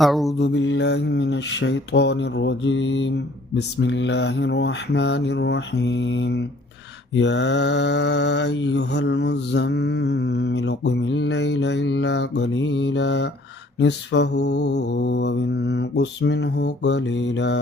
أعوذ بالله من الشيطان الرجيم. بسم الله الرحمن الرحيم. يا أيها المزمل قم الليل إلا قليلا نصفه وانقص منه قليلا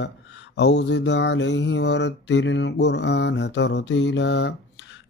أو زد عليه ورتل القرآن ترتيلا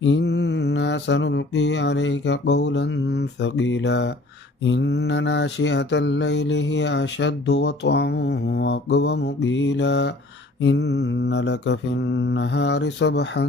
إنا سنلقي عليك قولا ثقيلا إن ناشئة الليل هي أشد وطئا وأقوم قيلا إن لك في النهار سبحا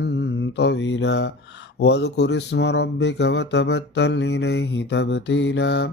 طويلا واذكر اسم ربك وتبتل إليه تبتيلا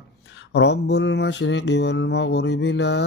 رب المشرق والمغرب لا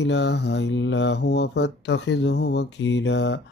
إله إلا هو فاتخذه وكيلا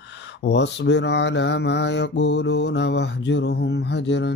واصبر على ما يقولون واهجرهم هجرا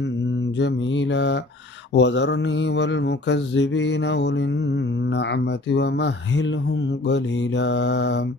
جميلا وذرني والمكذبين أولي النعمة ومهلهم قليلا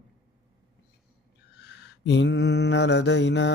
إن لدينا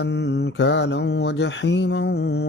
أنكالا وجحيما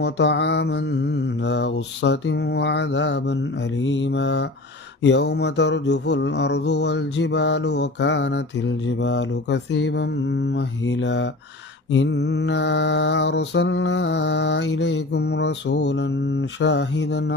وطعاما ذا غصة وعذابا أليما يوم ترجف الأرض والجبال وكانت الجبال كثيبا مهيلا إنا أرسلنا إليكم رسولا شاهدا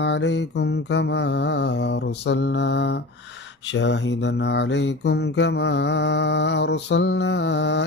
عليكم كما أرسلنا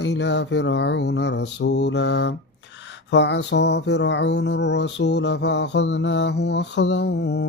إلى فرعون رسولا فعصى فرعون الرسول فأخذناه أخذا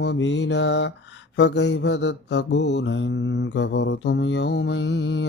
وبيلا فكيف تتقون إن كفرتم يوما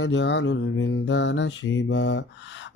يجعل البلدان شيبا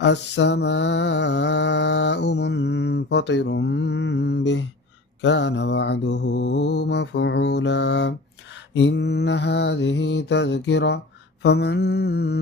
السماء منفطر به كان وعده مفعولا إن هذه تذكرة فمن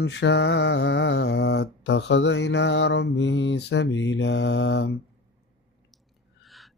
شاء اتخذ إلى ربه سبيلا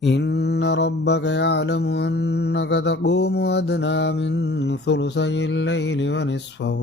إن ربك يعلم أنك تقوم أدنى من ثلثي الليل ونصفه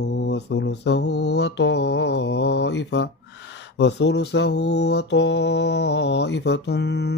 وطائفة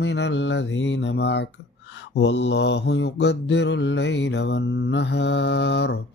من الذين معك والله يقدر الليل والنهار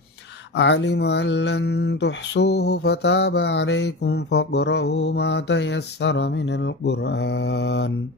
علم أن لن تحصوه فتاب عليكم فاقرؤوا ما تيسر من القرآن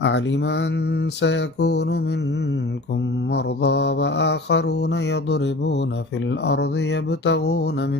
علم أن سيكون منكم مرضى وآخرون يضربون في الأرض يبتغون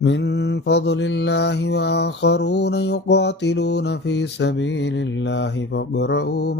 من فضل الله وآخرون يقاتلون في سبيل الله فاقرؤوا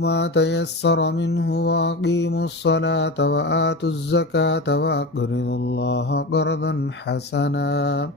ما تيسر منه وأقيموا الصلاة وآتوا الزكاة وأقرضوا الله قرضا حسنا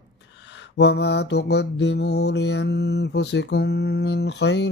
وما تقدموا لأنفسكم من خير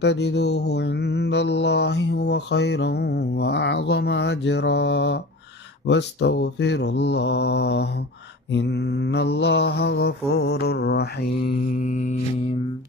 تجدوه عند الله هو خيرا وأعظم أجرا واستغفروا الله إن الله غفور رحيم.